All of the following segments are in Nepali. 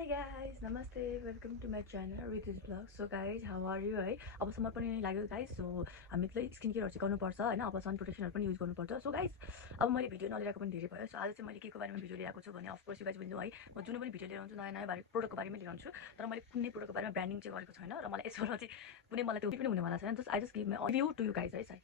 Hi guys, namaste, welcome to my channel Ritu's Vlog. So guys, how are you है अब समर पनि लाग्यो guys. So हामीले स्किन केयरहरु चाहिँ गर्नुपर्छ हैन. अब सन प्रोटेक्सनहरु पनि युज गर्नुपर्छ. So guys, अब मैले भिडियो नलिरहेको पनि धेरै भयो. So आज चाहिँ मैले केको बारेमा भिडियो ल्याएको छु भने of course you guys will know है. म जुन पनि भिडियो लिएर आउँछु नयाँ नयाँ प्रोडक्टको बारेमा लिएर आउँछु. तर मैले कुनै प्रोडक्टको बारेमा ब्रान्डिङ चाहिँ गरेको छैन र मलाई यसबाट चाहिँ कुनै मलाई त्यो पनि हुनेवाला छैन. Just I just give my review to you guys है.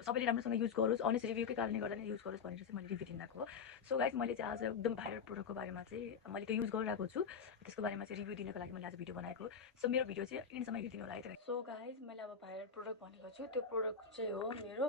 सबैले राम्रोसँग युज गरोस्, अनेस्ट रिभ्यूकै कारणले गर्दा नै युज गरोस् भनेर चाहिँ मैले रिभ्यू दिनको हो. सो गाइज मैले चाहिँ आज एकदम भाइरल प्रोडक्टको बारेमा चाहिँ मैले त्यो युज गरिरहेको छु. त्यसको बारेमा चाहिँ रिभ्यू दिनको लागि मैले आज भिडियो बनाएको. सो मेरो भिडियो चाहिँ इन्डसम्म हेरिदिनु होला है. सो गाइज मैले अब भाइरल प्रोडक्ट भनेको छु. त्यो प्रोडक्ट चाहिँ हो मेरो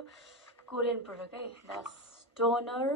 कोरियन प्रोडक्ट है. द्याट्स टोनर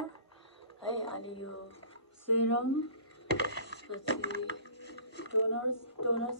है. अनि यो सेरम, टोनर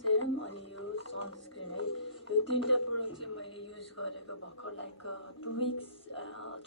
सेरम अनि यो सनस्क्रिन है. यो तीनटा प्रोडक्ट चाहिँ मैले युज गरेको भर्खर लाइक 2 weeks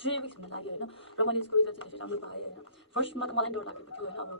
3 weeks हुन लाग्यो होइन. र मैले यसको रिजल्ट चाहिँ धेरै राम्रो पाएँ होइन. फर्स्टमा त मलाई डर लागेको थियो होइन. अब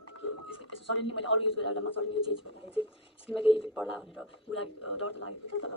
सडनली मैले अरू युज गरेर बेलामा सडनली यो चेन्ज गर्दाखेरि चाहिँ स्किनमा केही इफेक्ट पर्ला भनेर मलाई डर त लागेको थियो. तर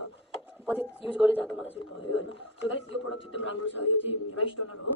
पछि युज गर्दै जाँदा मलाई सुट भयो होइन. सो गाइस यो प्रोडक्ट एकदम राम्रो छ. यो चाहिँ राइस टोनर हो.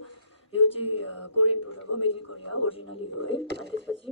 यो चाहिँ कोरियन प्रोडक्ट हो. मेड इन कोरिया हो, ओरिजिनली हो है. अनि त्यसपछि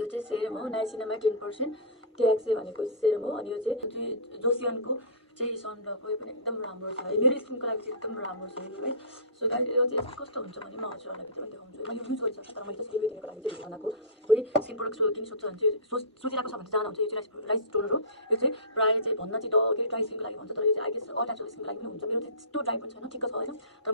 यो चाहिँ सेरम हो. नाइसिनामाइड 10% THC भनेको सेरम हो. अनि यो चाहिँ जोसियनको चाहिँ सनब्लक हो. यो पनि एकदम राम्रो छ है. मेरो स्किनको लागि चाहिँ एकदम राम्रो छ है. सो गाइस यो चाहिँ कस्तो हुन्छ भने म हजुरहरूलाई भित्र पनि देखाउँछु. मैले युज गरिसक्छु तर मैले जस्ट रिभ्यू दिनको लागि चाहिँ बनाएको. कोही स्किन प्रोडक्ट किन सोध्छ भने चाहिँ सोचिरहेको छ भने चाहिँ जाँदा हुन्छ. यो चाहिँ राइस टोनर हो. यो चाहिँ प्रायः चाहिँ भन्न चाहिँ के ड्राई स्किनको लागि भन्छ. तर यो चाहिँ आई गेस अल नेचुरल स्किनको लागि पनि हुन्छ. मेरो चाहिँ त्यस्तो ड्राई पनि छैन, ठिक्क छ होइन. तर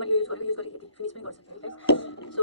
मैले युज गरेँ फिनिस पनि गरिसकेँ है. सो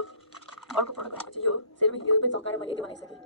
अर्को प्रोडक्ट भनेको चाहिँ यो सेरम. यो पनि चकाएर मैले यति बनाइसकेँ.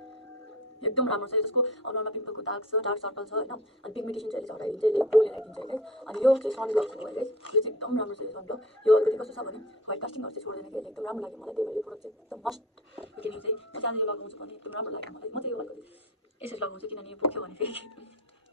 एकदम राम्रो छ. यसको अनुहारमा पिम्पलको दाग छ, डार्क सर्कल छ होइन. अनि पिगमेन्टेसन चाहिँ यसले हटाइदिन्छ, यसले ग्लो ल्याइदिन्छ है. अनि यो चाहिँ सनब्लक हो है. यो चाहिँ एकदम राम्रो छ. यो सनब्लक यो अलिकति कस्तो छ भने व्हाइट कास्टिङहरू चाहिँ छोड्दैन कि. एकदम राम्रो लाग्यो मलाई. त्यही भएर यो प्रोडक्ट चाहिँ एकदम मस्ट किनकि चाहिँ म चाहिँ यो लगाउँछु भने एकदम राम्रो लाग्यो मलाई. म चाहिँ यो अलिकति यसरी लगाउँछु किनभने यो पोख्यो भने फेरि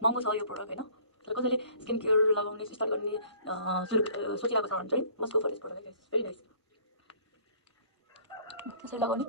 महँगो छ यो प्रोडक्ट होइन. तर कसैले स्किन केयर लगाउने स्टार्ट गर्ने सोचिरहेको छ भने चाहिँ must go for this product. Very nice. यसरी लगाउने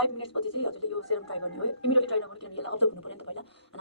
5 minutes पछि चाहिँ हजुरले यो सेरम ट्राई गर्ने हो. इमिडिएटली ट्राई नगर्नु किनभने यसलाई अब्जर्भ हुनु पऱ्यो नि त पहिला. And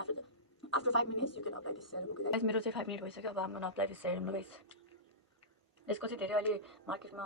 after 5 minutes you can apply this serum. Guys मेरो चाहिँ 5 minutes भइसक्यो. अब हामी अप्लाई दिस सेरम ल गाइस. यसको चाहिँ धेरै अहिले मार्केटमा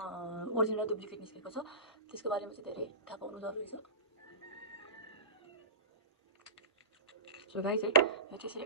ओरिजिनल डुप्लिकेट निस्केको छ. त्यसको बारेमा चाहिँ धेरै थाहा पाउनु जरुरी छ. सो गाइस है यो चाहिँ यसरी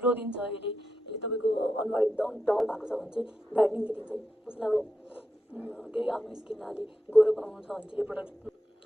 ग्लो दिन्छ. यसले तपाईँको अनुहार एकदम डल भएको छ भने चाहिँ ब्राइटनिङ दिन्छ. कसैलाई अब केही आफ्नो स्किनलाई अलि गोरो बनाउनु छ भने चाहिँ यो प्रोडक्ट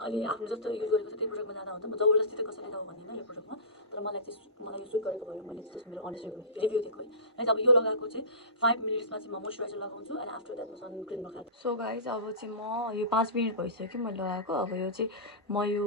अहिले आफ्नो जस्तो युज गरेको छ त्यही प्रोडक्टमा जाँदा हुन्छ. म जबरजस्ती त कसैलाई जाऊ भन्दिनँ यो प्रोडक्टमा. तर मलाई यो सुट गरेको भयो. मैले जस्तो मेरो अनेस्ट रिभ्यू दिएको है. अब यो लगाएको चाहिँ 5 minutesमा चाहिँ म मोइस्चराइजर लगाउँछु एन्ड आफ्टर द्याट म सनस्क्रिन लगाएको. सो गाइज अब चाहिँ म यो 5 minute भइसक्यो मैले लगाएको. अब यो चाहिँ म यो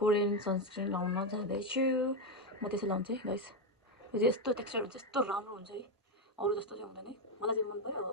कोरियन सनस्क्रिन लाउन जाँदैछु. म त्यसो लाउँछु है गाइस. यो चाहिँ यस्तो टेक्स्चर हुन्छ, यस्तो राम्रो हुन्छ है. अरू जस्तो चाहिँ हुँदैन है. मलाई चाहिँ मन पऱ्यो.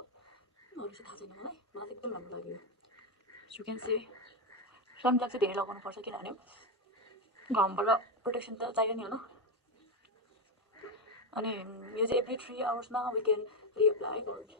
अरू चाहिँ थाहा छैन मलाई. मलाई चाहिँ एकदम राम्रो लाग्यो. यु क्यान से सनब्लक चाहिँ धेरै लगाउनुपर्छ किनभने घामबाट प्रोटेक्सन त चाहियो नि होइन. अनि यो चाहिँ every 3 hours we can reapply गर्छ.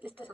त्यस्तो छ.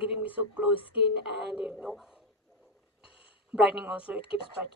Giving me so glow skin and you know brightening also. It keeps bright.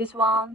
This one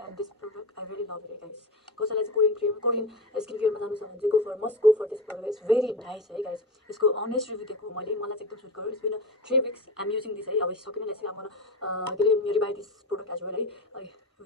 and this product I really love it guys. कसैलाई चाहिँ कोरियन स्किन केयरमा जानु छ भने चाहिँ must go for this product. It's very nice है गाइस. यसको अनेस्ट रिभ्यू दिएको मैले. मलाई चाहिँ एकदम सुट गर्यो. It's been 3 weeks I'm using this है. अब सकिन रहेछ. अब के अरे revive this product as well है.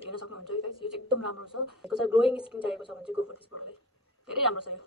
हेर्न सक्नुहुन्छ है गाइस. यो चाहिँ एकदम राम्रो छ. कसैलाई ग्लोइङ स्किन चाहिएको छ भने चाहिँ गो फर दिस प्रोडक्ट है. धेरै राम्रो छ यो.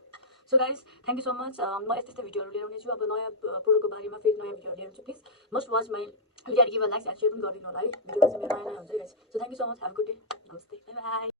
So guys thank you so much. म यस्तै भिडियोहरू लिएर आउने छु. अब नयाँ प्रोडक्टको बारेमा फेरि नयाँ भिडियोहरू लिएर आउँछु. Please must watch my video. Give a like and share पनि गरिदिनु होला है. भिडियोमा चाहिँ मेरो नयाँ हुन्छ है guys. So thank you so much. Have a good day. नमस्ते. Bye by.